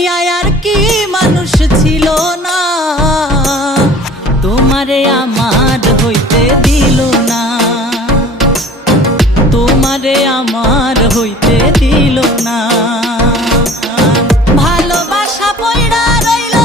দুনিয়ায় আর কি মানুষ ছিল না, তোমারে আমার হইতে দিল না, তোমারে আমার হইতে দিল না। ভালোবাসা পয়ড়া রইল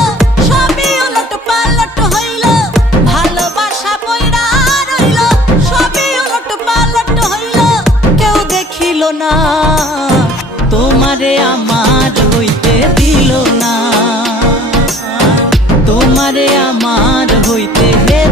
সবই উলট পালট হইল, ভালোবাসা পয়ড়া রইল সবই উলট পালট হইল। কেউ দেখিল না তোমারে আমার হইতে দিল না, তোমারে আমার হইতে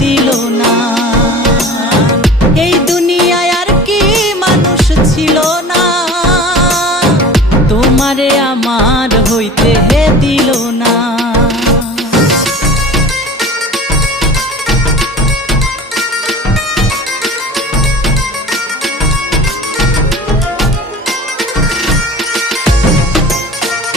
দিল না। এই দুনিয়ায় আর কি মানুষ ছিল না, তোমারে আমার হইতে দিল না।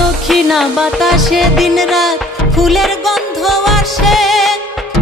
দক্ষিণা বাতাসে দিন রাত ফুলের গন্ধ আসে,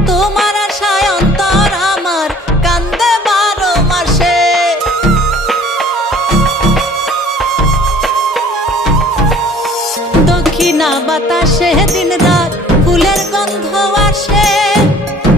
তোমার আশায় অন্তর আমার কান্দে 12 মাসে। দক্ষিণা বাতাসে দিন রাত ফুলের গন্ধ আসে,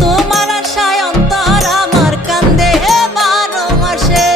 তোমার আশায় অন্তর আমার কান্দে 12 মাসে।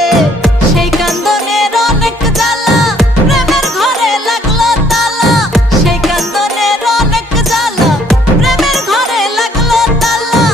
সেই কান্দনের অনেক জ্বালা প্রেমের ঘরে লাগলো তালা, সেই কান্দনের অনেক জ্বালা প্রেমের ঘরে লাগলো তালা।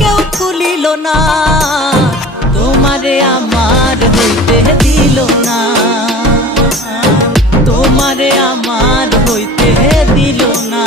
কেউ খুলিল না তোমারে আমার হইতে দিল না, তোমারে আমার হইতে দিল না।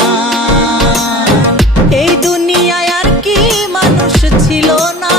এই দুনিয়ায় আর কি মানুষ ছিল না,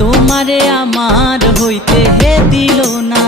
তোমারে আমার হইতে দিল না।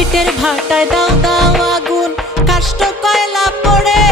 ইটের ভাটায় দাও দাও আগুন, কাষ্ঠ কয়লা পড়ে,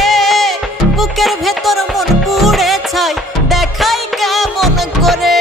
বুকের ভেতর মন পুড়ে ছাই দেখাই কেমন করে।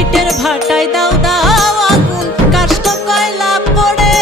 ইটের ভাটায় দাও দাও আগুন, কাষ্ঠ কয়লা পড়ে,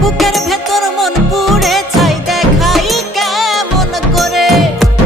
বুকের ভেতর মন পুড়ে ছাই দেখাই কেমন করে।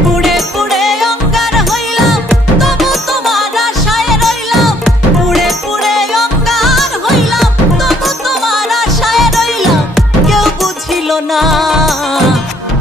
পুড়ে পুড়ে অঙ্গার হইলাম তবু তোমার আশায় রইলাম, পুড়ে পুড়ে অঙ্গার হইলাম তবু তোমার আশায় রইলাম। কেউ বুঝিল না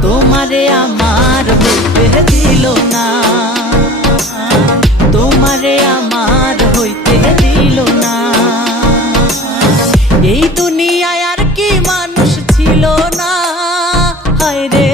তোমারে আমার হইতে দিল না, তোমারে আমার হইতে দিল না। এই দুনিয়ায় আর কি মানুষ ছিল না, হায় রে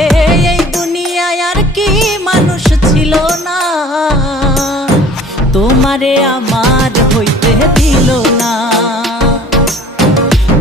এই দুনিয়ায় আর কি মানুষ ছিল না, তোমারে আমার হইতে দিল না,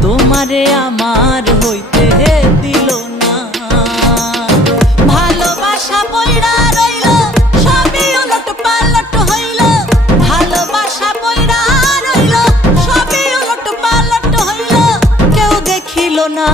তোমারে আমার হইতে দিল না। ভালোবাসা পয়ড়া রইল সবই উলট পালট হইল, ভালোবাসা পয়ড়া রইল সবই উলট পালট হইল। কেউ দেখিল না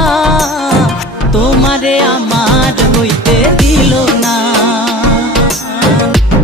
তোমারে আমার হইতে দিল না,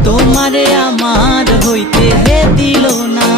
তোমারে আমার হইতে দিল না,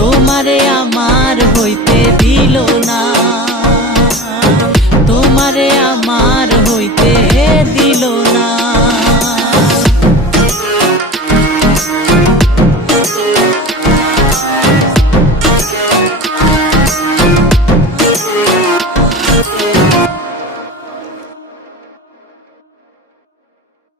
তোমারে আমার হইতে দিল না।